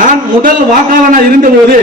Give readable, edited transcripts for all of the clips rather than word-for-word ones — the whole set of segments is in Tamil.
நான் முதல் வாக்காளனா இருந்தபோது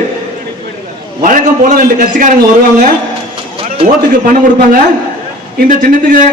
வழக்கம் போல 2 கட்சிக்காரங்க வருவாங்க, ஓட்டுக்கு பணம் கொடுப்பாங்க, இந்த சின்னத்துக்கு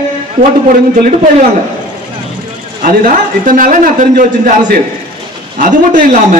ஓட்டு போடுங்கன்னு சொல்லிட்டு போயிடுவாங்க. அதுதான் இத்தனை நாளா நான் தெரிஞ்சு வச்சிருந்த அரசியல். அது மட்டும் இல்லாம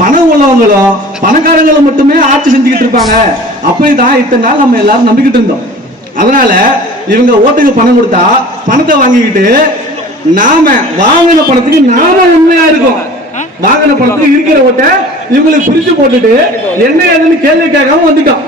பணம் உள்ளவங்களும் பணக்காரங்களும் மட்டுமே ஆட்சி செஞ்சுக்கிட்டு இருப்பாங்க. அப்படிதான் இத்தனை நாள் நம்ம எல்லாரும் நம்பிக்கிட்டு இருந்தோம். அதனால இவங்க ஓட்டுக்கு பணம் கொடுத்தா பணத்தை வாங்கிக்கிட்டு நாம வாங்கின பணத்துக்கு நாம உண்மையா இருக்கும். வாங்கின பணத்துக்கு இருக்கிற ஓட்டை இவங்களுக்கு பிரிச்சு போட்டுட்டு என்ன ஏதுன்னு கேள்வி கேட்காம வந்துட்டோம்.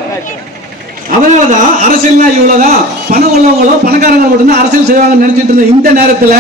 அதனாலதான் அரசியல்னா இவ்வளவுதான், பணம் உள்ளவங்களும் பணக்காரங்க மட்டும்தான் அரசியல் செய்வாங்கன்னு நினைச்சிட்டு இருந்த இந்த நேரத்துல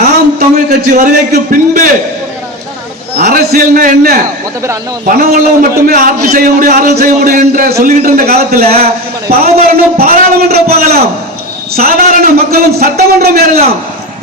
நாம் தமிழ் கட்சி வருகைக்கு பின்பு அரசியல்னா என்ன, பணம் உள்ளவங்க மட்டுமே ஆட்சி செய்ய முடியும், அரசியல் செய்ய முடியும் என்று சொல்லிக்கிட்டு இருந்த காலத்துல பாமரனும் பாராளுமன்றம் போகலாம், சாதாரண மக்களும் சட்டமன்றம் ஏறலாம்,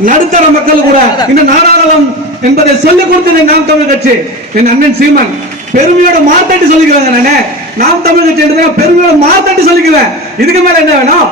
நடுத்தர மக்கள் கூட இந்த நாடாளுமன்றம் என்பதை சொல்லிக் கொடுத்தது நாம் தமிழ் கட்சி. என் அண்ணன் சீமான் பெருமையோட மாத்தட்டி சொல்லிக்கிறாங்க. நானே நாம் தமிழ் கட்சி பெருமையோட மாத்தட்டி சொல்லிக்குவேன். இதுக்கு மேல என்ன வேணும்?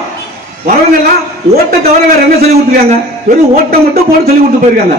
வரவங்க எல்லாம் ஓட்டை தவிர வேற என்ன சொல்லி கொடுத்துருக்காங்க? வெறும் ஓட்டை மட்டும் போட்டு சொல்லி கொடுத்து போயிருக்காங்க.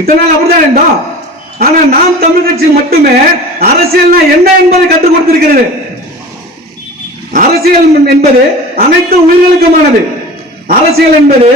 இத்தனை நாள் அப்படிதான் வேண்டும். ஆனா நாம் தமிழ் கட்சி மட்டுமே அரசியல்னா என்ன என்பதை கற்றுக் கொடுத்திருக்கிறது. அரசியல் என்பது அனைத்து உயிர்களுக்குமானது. அரசியல் என்பது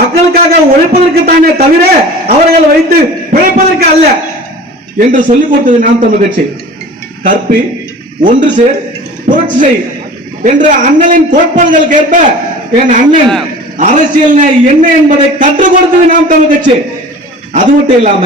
மக்களுக்காக உழைப்பதற்கு தானே தவிர அவர்கள் வைத்து பிழைப்பதற்கு அல்ல என்று சொல்லிக் கொடுத்தது நாம் தமிழ் கட்சி. கற்பி, ஒன்று சேர், புரட்சி செய் என்ற அண்ணலின் கோட்பாடுகளுக்கு ஏற்ப என் அண்ணன் அரசியல் என்ன என்பதை கற்றுக் கொடுத்தது நாம் தமிழ் கட்சி. அது மட்டும் இல்லாம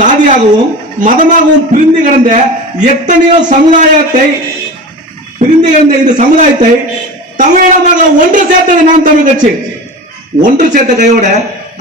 சாதியாகவும் மதமாகவும் பிரிந்து கிடந்த எத்தனையோ சமுதாயத்தை பிரிந்து கிடந்த இந்த சமுதாயத்தை தமிழகமாக ஒன்று சேர்த்தது நாம் தமிழ் கட்சி. ஒன்று சேர்த்த கையோட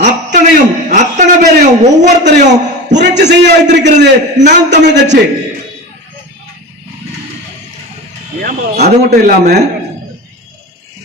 அத்தனை பேரையும் ஒவ்வொருத்தரையும் புரட்சி செய்ய வைத்திருக்கிறது நாம் தமிழ் கட்சி. அது மட்டும் இல்லாம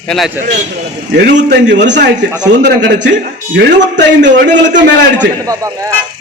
75 வருஷம் ஆயிடுச்சு சுதந்திரம் கிடைச்சு, 75 வருடங்களுக்கு மேல ஆயிடுச்சு.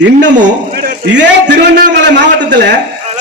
இன்னமும் இதே திருவண்ணாமலை மாவட்டத்துல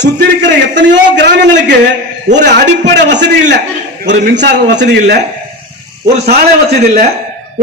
சுத்தி இருக்கிற எத்தனையோ கிராமங்களுக்கு ஒரு அடிப்படை வசதி இல்ல, ஒரு மின்சார வசதி இல்ல, ஒரு சாலை வசதி இல்ல,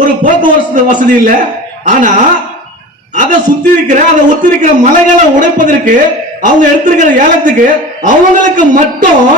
ஒரு போக்குவரத்து வசதி இல்ல. ஆனா அதை சுத்தி இருக்கிற அதை ஒத்தி இருக்கிற மலைகளை உடைப்பதற்கு அவங்க எடுத்திருக்கிற ஏலத்துக்கு அவங்களுக்கு மட்டும்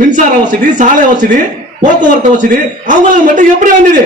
மின்சார வசதி, சாலை வசதி, போக்குவரத்து வசதி அவங்களுக்கு மட்டும் எப்படி வந்தது?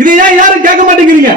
இதை ஏன் யாரும் கேட்க மாட்டேங்கிறீங்க?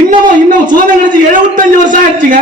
இன்னும் சுதந்திரம் கிடைச்சி 75 வருஷம் ஆயிடுச்சுங்க.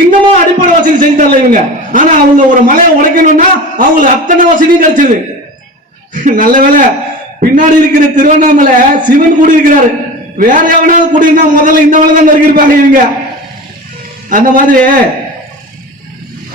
இன்னமும் அடிப்படை வசதி செஞ்சு தரல இவங்க. ஆனா அவங்க ஒரு மலையை உடைக்கணும்னா அவங்களுக்கு அத்தனை வசதியும் கிடைச்சது. நல்ல வேலை பின்னாடி இருக்கிற திருவண்ணாமலை சிவன் கூடி இருக்கிறாரு. வேற எவனாவது கூடியிருந்தா முதல்ல இந்த வேலை தான் நெருங்கிருப்பாங்க இவங்க. அந்த மாதிரி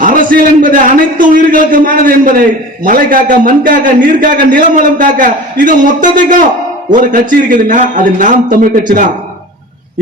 அரசியல் என்பது அனைத்து உயிர்களுக்குமானது என்பதை மலை காக்க, மண் காக்க, நீர் காக்க, நிலமலம் காக்க, இது மொத்தத்துக்கும் ஒரு கட்சி இருக்குதுன்னா அது நாம் தமிழ் கட்சி தான்.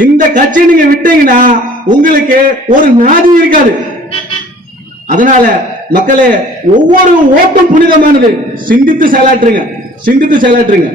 இந்த கட்சி நீங்க விட்டீங்கன்னா உங்களுக்கு ஒரு நாதி இருக்காது. அதனால மக்களே, ஒவ்வொரு ஓட்டும் புனிதமானது. சிந்தித்து செயலாற்றுங்க, சிந்தித்து செயலாற்றுங்க.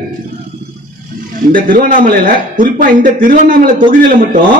இந்த திருவண்ணாமலையில, குறிப்பா இந்த திருவண்ணாமலை தொகுதியில மட்டும்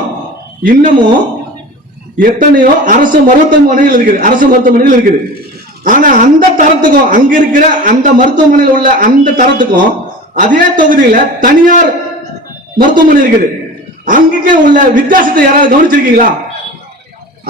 இன்னமும் எத்தனையோ அரசு மருத்துவமனைகள் இருக்குது, அரசு மருத்துவமனைகள் இருக்குது. ஆனா அந்த தரத்துக்கும் அங்க இருக்கிற அந்த மருத்துவமனையில் உள்ள அந்த தரத்துக்கும் அதே தொகுதியில தனியார் மருத்துவமனை இருக்குது. அங்கே உள்ள வித்தியாசத்தை யாராவது கவனிச்சிருக்கீங்களா?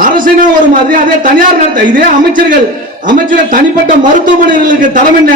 அரசுனா ஒரு மாதிரி, அதே தனியார் நடத்த இதே அமைச்சர்கள் தனிப்பட்ட மருத்துவமனைகளுக்கு தரம் என்ன?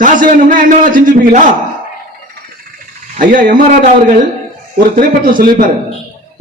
காசு வேணும்னா என்ன செஞ்சிருப்பீங்களா? ஐயா எம்.ஆர். ராதா அவர்கள் ஒரு திரைப்படத்தில் சொல்லியிருப்பாரு,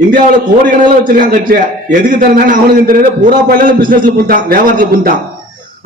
இந்தியாவில் கோடிக்கணக்கில் வச்சிருக்காங்க கட்சியை, எதுக்கு தரந்தானே அவனுக்கு தெரியாது, பூரா பயில பிசினஸ்ல புண்டான், வியாபாரத்துல புண்டான்.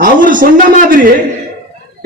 அவர் சொன்ன மாதிரி,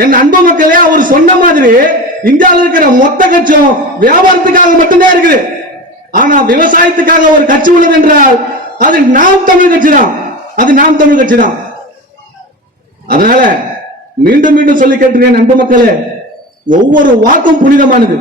என் அன்பு மக்களே, அவர் சொன்ன மாதிரி இந்தியாவில் இருக்கிற மொத்த கட்சியும் வியாபாரத்துக்காக மட்டும்தான் இருக்குது. ஆனா விவசாயத்துக்காக ஒரு கட்சி உள்ளது என்றால் அது நாம் தமிழ் கட்சி தான். அது நாம் தமிழ் கட்சி தான். அதனால மீண்டும் மீண்டும் சொல்லி கேட்டிருக்கேன் அன்பு மக்களே, ஒவ்வொரு வாக்கும் புனிதமானது.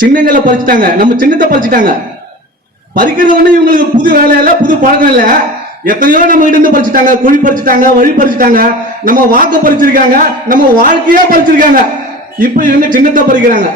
சின்னங்களை பறிச்சுட்டாங்க, நம்ம சின்னத்தை பறிச்சுட்டாங்க. பறிக்கிறது ஒண்ணு இவங்களுக்கு புது வேலை இல்ல, புது பழக்கம் இல்ல. எத்தனையோ நம்ம கிட்ட இருந்து பறிச்சுட்டாங்க, குழி பறிச்சுட்டாங்க, வழி பறிச்சுட்டாங்க, நம்ம வாக்கு பறிச்சிருக்காங்க, நம்ம வாழ்க்கையா பறிச்சிருக்காங்க. இப்ப இவங்க சின்னத்தை பறிக்கிறாங்க.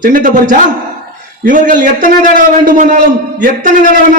சின்னத்தை பறிச்சா இவர்கள் எத்தனை தடவை வேண்டுமானாலும்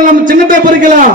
நம்ம சின்னத்தை பறிக்கலாம்.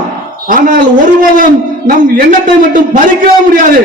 ஆனால் ஒருபோதும் நம் எண்ணத்தை மட்டும் பறிக்கவே முடியாது.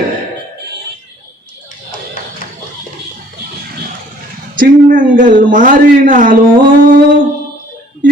சின்னங்கள் மாறினாலும்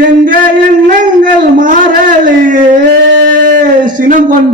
எங்க எண்ணங்கள்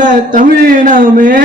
கொண்ட தமிழினமே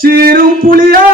சீரும் புலியா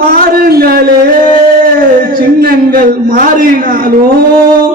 மாறுங்களே, சின்னங்கள் மாறினாலும்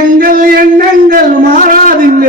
எங்கள் எண்ணங்கள் மாறாதுங்க.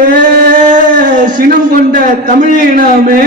சினம் கொண்ட தமிழினமே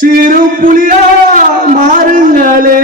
சீரும் புலியா மாறுங்களே,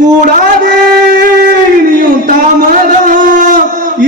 கூடாதே இனியும் தாமதம்,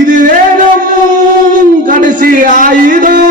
இது வேணும் கடைசி ஆயுதம்,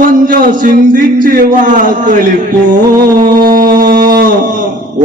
கொஞ்சம் சிந்திச்சு வாக்களிப்போம்.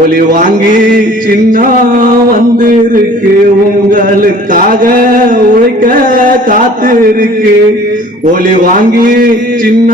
ஒலி வாங்கி சின்ன வந்திருக்கு, உங்களுக்காக உழைக்க காத்திருக்கு. ஒலி வாங்கி சின்ன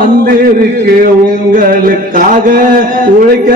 வந்திருக்கு, உங்களுக்காக உழைக்க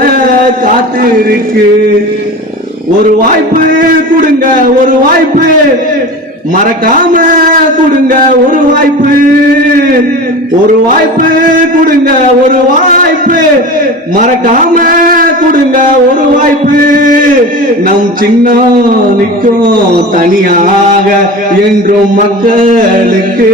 காத்திருக்கு. ஒரு வாய்ப்பு கொடுங்க, ஒரு வாய்ப்பு மறக்காம கொடுங்க, ஒரு வாய்ப்பு, ஒரு வாய்ப்பு கொடுங்க, ஒரு வாய்ப்பு மறக்காம கொடுங்க, ஒரு வாய்ப்பு. நம் சின்னம் நிற்கும் தனியாக, என்றும் மக்களுக்கு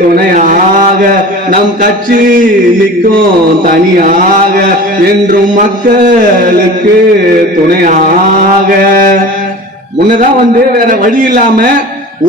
துணையாக. நம் கட்சி நிற்கும் தனியாக, என்றும் மக்களுக்கு துணையாக. முன்னதான் வேற வழி இல்லாம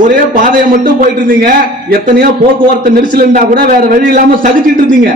ஒரே பாதையை மட்டும் போயிட்டு இருந்தீங்க. எத்தனையோ போக்குவரத்து நெரிசல் இருந்தா கூட வேற வழி இல்லாம சகிச்சிட்டு இருந்தீங்க.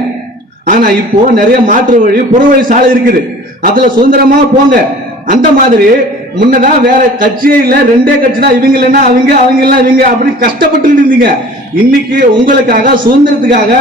ஆனா இப்போ நிறைய மாற்று வழி, புறவழி சாலை இருக்குது, அதுல சுதந்திரமா போங்க. அந்த மாதிரி முன்னதான் வேற கட்சியே இல்ல, ரெண்டே கட்சி தான், இவங்க இல்லைன்னா அவங்க, அவங்க இல்லைன்னா இவங்க, அப்படி கஷ்டப்பட்டு இருந்தீங்க. இன்னைக்கு உங்களுக்காக சுதந்திரத்துக்காக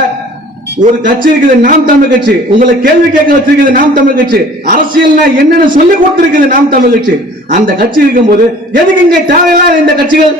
ஒரு கட்சி இருக்குது, நாம் தமிழ் கட்சி. உங்களை கேள்வி கேட்க வச்சிருக்குது நாம் தமிழ் கட்சி. அரசியல்னா என்னன்னு சொல்லி கொடுத்திருக்குது நாம் தமிழ் கட்சி. அந்த கட்சி இருக்கும் போது எதுக்கு இங்க தேவையில்லாத இந்த கட்சிகள்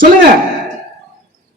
சொல்லுங்க?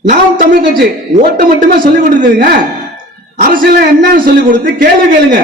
நாம் தமிழ் கட்சி ஓட்டு மட்டுமே சொல்லி கொடுத்துருங்க. அரசியல் என்னன்னு சொல்லி கொடுத்து கேள்வி கேளுங்க,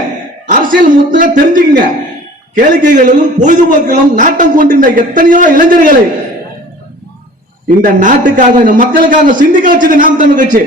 அரசியல் முத்திர தெரிஞ்சுக்குங்க. கேளிக்கைகளிலும் பொழுதுபோக்கிலும் நாட்டம் கொண்டிருந்த எத்தனையோ இளைஞர்களை இந்த நாட்டுக்காக, இந்த மக்களுக்காக சிந்திக்க வச்சது நாம் தமிழ் கட்சி.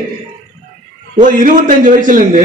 ஒரு 25 வயசுல இருந்து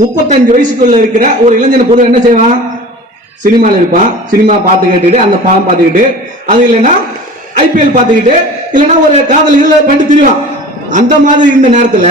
35 வயசுக்குள்ள இருக்கிற ஒரு இளைஞனை பொதுவாக என்ன செய்வான்? சினிமாவில் இருப்பான். சினிமா பார்த்து கேட்டுட்டு, அந்த படம் பார்த்துக்கிட்டு, அது இல்லைன்னா IPL பார்த்துக்கிட்டு, இல்லைன்னா ஒரு காதல் இல்ல பண்ணிட்டு திரிவான். அந்த மாதிரி இந்த நேரத்தில்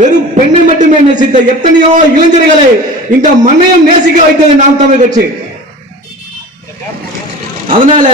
வெறும் பெண்ணை மட்டுமே நேசித்த எத்தனையோ இளைஞர்களை இந்த மண்ணையும் நேசிக்க வைத்தது நாம் தமிழ் கட்சி. அதனால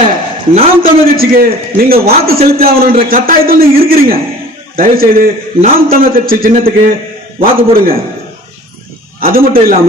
நாம் தமிழ் கட்சிக்கு நீங்க வாக்கு செலுத்தி ஆகணும்ன்ற கட்டாயத்தில் நீங்க இருக்கிறீங்க. தயவு செய்து நாம் தமிழ் கட்சி சின்னத்துக்கு வாக்கு போடுங்க. அது மட்டும் இல்லாம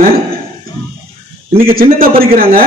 இன்னைக்கு சின்னத்தை பறிக்கிறாங்க,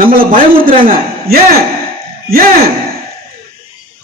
நம்மளை பயமுறுத்துறாங்க. ஏன் ஏன்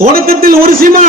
தொடக்கத்தில் ஒரு சீமா,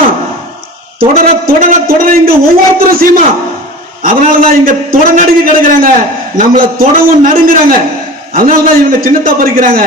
தொடர தொடர தொடர இங்க ஒவ்வொருத்தரும் சீமா. அதனாலதான் இங்க தொட நடுங்கி கிடக்குறாங்க, நம்மளை தொடவும் நடுங்குறாங்க. அதனாலதான் இவங்க சின்னத்தை பறிக்கிறாங்க.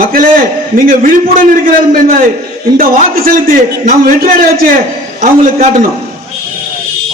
மக்களே, நீங்க விழிப்புடன் இருக்கிறார்கள் என்பதை இந்த வாக்கு செலுத்தி நாம் வெற்றியடை வச்சு அவங்களுக்கு காட்டணும்.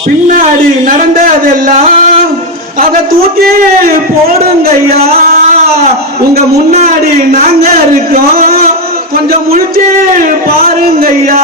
பின்னாடி நடந்ததெல்லாம் அதை தூக்கி போடுங்கய்யா, உங்க முன்னாடி நாங்க இருக்கோம், கொஞ்சம் முழிச்சு பாருங்கய்யா.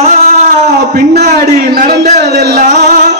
பின்னாடி நடந்ததெல்லாம்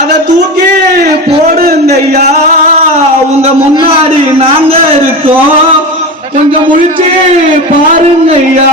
அதை தூக்கி போடுங்கய்யா, உங்க முன்னாடி நாங்க இருக்கோம், கொஞ்சம் முழிச்சு பாருங்கய்யா.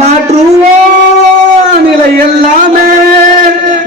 மாற்றுவோம் நிலை எல்லாமே,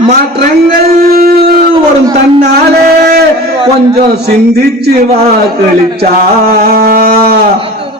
மாற்றங்கள் வரும் தன்னாலே, கொஞ்சம் சிந்திச்சு வாக்களிச்சா.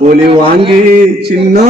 ஒலி வாங்கி சின்ன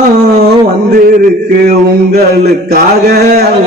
வந்திருக்கு, உங்களுக்காக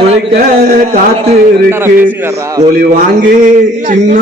உழைக்க காத்து இருக்கு. ஒலி வாங்கி சின்ன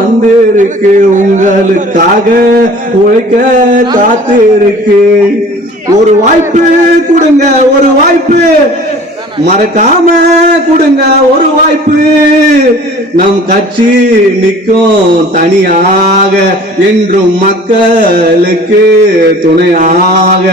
வந்திருக்கு, உங்களுக்காக உழைக்க காத்து இருக்கு. ஒரு வாய்ப்பு கொடுங்க, ஒரு வாய்ப்பு மறக்காம கொடுங்க, ஒரு வாய்ப்பு. நம் கட்சி நிற்கும் தனியாக, என்றும் மக்களுக்கு துணையாக.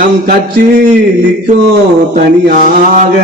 நம் கட்சி நிற்கும் தனியாக,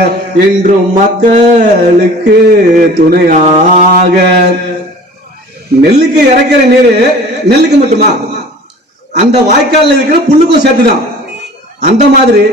என்றும் மக்களுக்கு துணையாக. நெல்லுக்கு இறக்கிற நீர் நெல்லுக்கு மட்டுமா? அந்த வாய்க்கால் இருக்கிற புல்லுக்கும் சேர்த்துதான். அந்த மாதிரி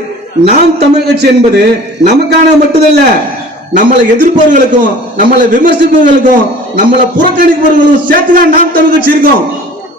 நாம் தமிழ் கட்சி என்பது நமக்கான மட்டுமல்ல, நம்மளை எதிர்ப்பவர்களுக்கும், நம்மளை விமர்சிப்பவர்களுக்கும், நம்மளை புறக்கணிப்பவர்களுக்கும் சேர்த்துதான் நாம் தமிழ் கட்சி இருக்கும்.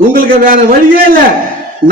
உங்களுக்கு வேற வழியே இல்ல.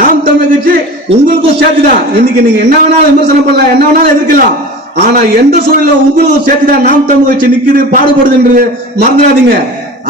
நாம் தமிழ் கட்சி உங்களுக்கும் சேர்த்துதான். இன்னைக்கு நீங்க என்ன வேணாலும் விமர்சனம் பண்ணலாம், என்ன வேணாலும் எதிர்க்கலாம். ஆனா எந்த சூழல உங்களுக்கும் சேர்த்துதான் நாம் தமிழ் கட்சி நிக்குது, பாடுபடுதுன்றது மறந்துடாதீங்க.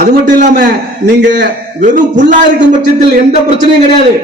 அது மட்டும் இல்லாம நீங்க வெறும் புல்லா இருக்கும் பட்சத்தில் எந்த பிரச்சனையும் கிடையாது.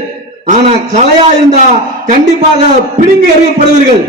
ஆனா கலையா இருந்தா கண்டிப்பாக பிடுங்கி எறியப்படுவீர்கள்.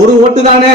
ஒரு ஓட்டு தானே,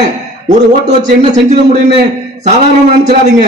ஒரு ஓட்டு வச்சு என்ன செஞ்சிட முடியும்னு சாதாரணமா நினைச்சிடாதீங்க.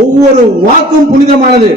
ஒவ்வொரு வாக்கும் புனிதமானது.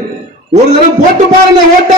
ஒரு தடவை போட்டு பாருங்க ஓட்ட,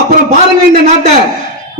அப்புறம் பாருங்க இந்த நாட்டை.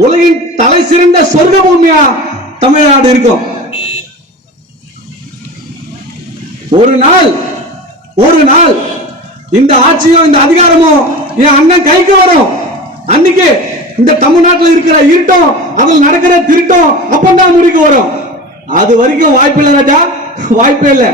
உலகின் தலை சிறந்த சொர்க்க பூமியா தமிழ்நாடு இருக்கும். ஒரு நாள் இந்த ஆட்சியும் இந்த அதிகாரமும் என் அண்ணன் கைக்கு வரும். அன்னைக்கு இந்த தமிழ்நாட்டில் இருக்கிற இருட்டும் அதில் நடக்கிற திருட்டும் அப்பந்தான் முடிக்கு வரும். அது வரைக்கும் வாய்ப்பு இல்லை ராஜா, வாய்ப்பே இல்லை.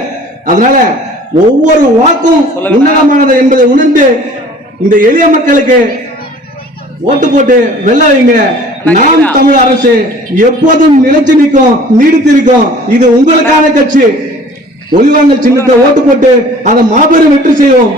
அதனால ஒவ்வொரு வாக்கும் உன்னதமானது என்பதை உணர்ந்து இந்த எளிய மக்களுக்கு ஓட்டு போட்டு வெல்ல வைங்க. நாம் தமிழ் அரசு எப்போதும் நிலைச்சு நிற்கும், நீடித்து இருக்கும். இது உங்களுக்கான கட்சி. ஒளிவாங்கல் சின்னத்தை ஓட்டு போட்டு அதை மாபெரும் வெற்றி செய்வோம்.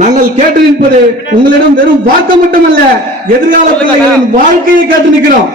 நாங்கள் கேட்டு நிற்பது உங்களிடம் வெறும் வாக்கு மட்டுமல்ல, எதிர்கால பிள்ளைகளின் வாழ்க்கையை கேட்டு நிற்கிறோம்.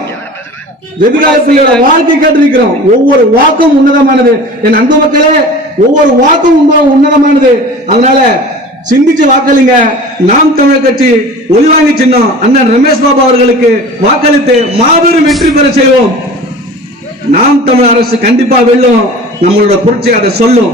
எதிர்கால பிள்ளைகளோட வாழ்க்கை கேட்டு நிற்கிறோம். ஒவ்வொரு வாக்கும் உன்னதமானது என் அன்பு மக்களே, ஒவ்வொரு வாக்கும் உன்னதமானது. அதனால சிந்திச்சு வாக்களிங்க. நாம் தமிழர் கட்சி ஒளிவாங்கி சின்னம் அண்ணன் ரமேஷ் பாபு அவர்களுக்கு வாக்களித்து மாபெரும் வெற்றி பெற செய்வோம். நாம் தமிழ் அரசு கண்டிப்பா வெல்லும். நம்மளோட புரட்சி அதை சொல்லும்.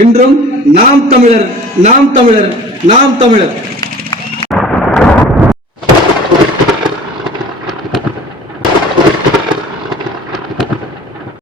என்றும் நாம் தமிழர், நாம் தமிழர், நாம் தமிழர்.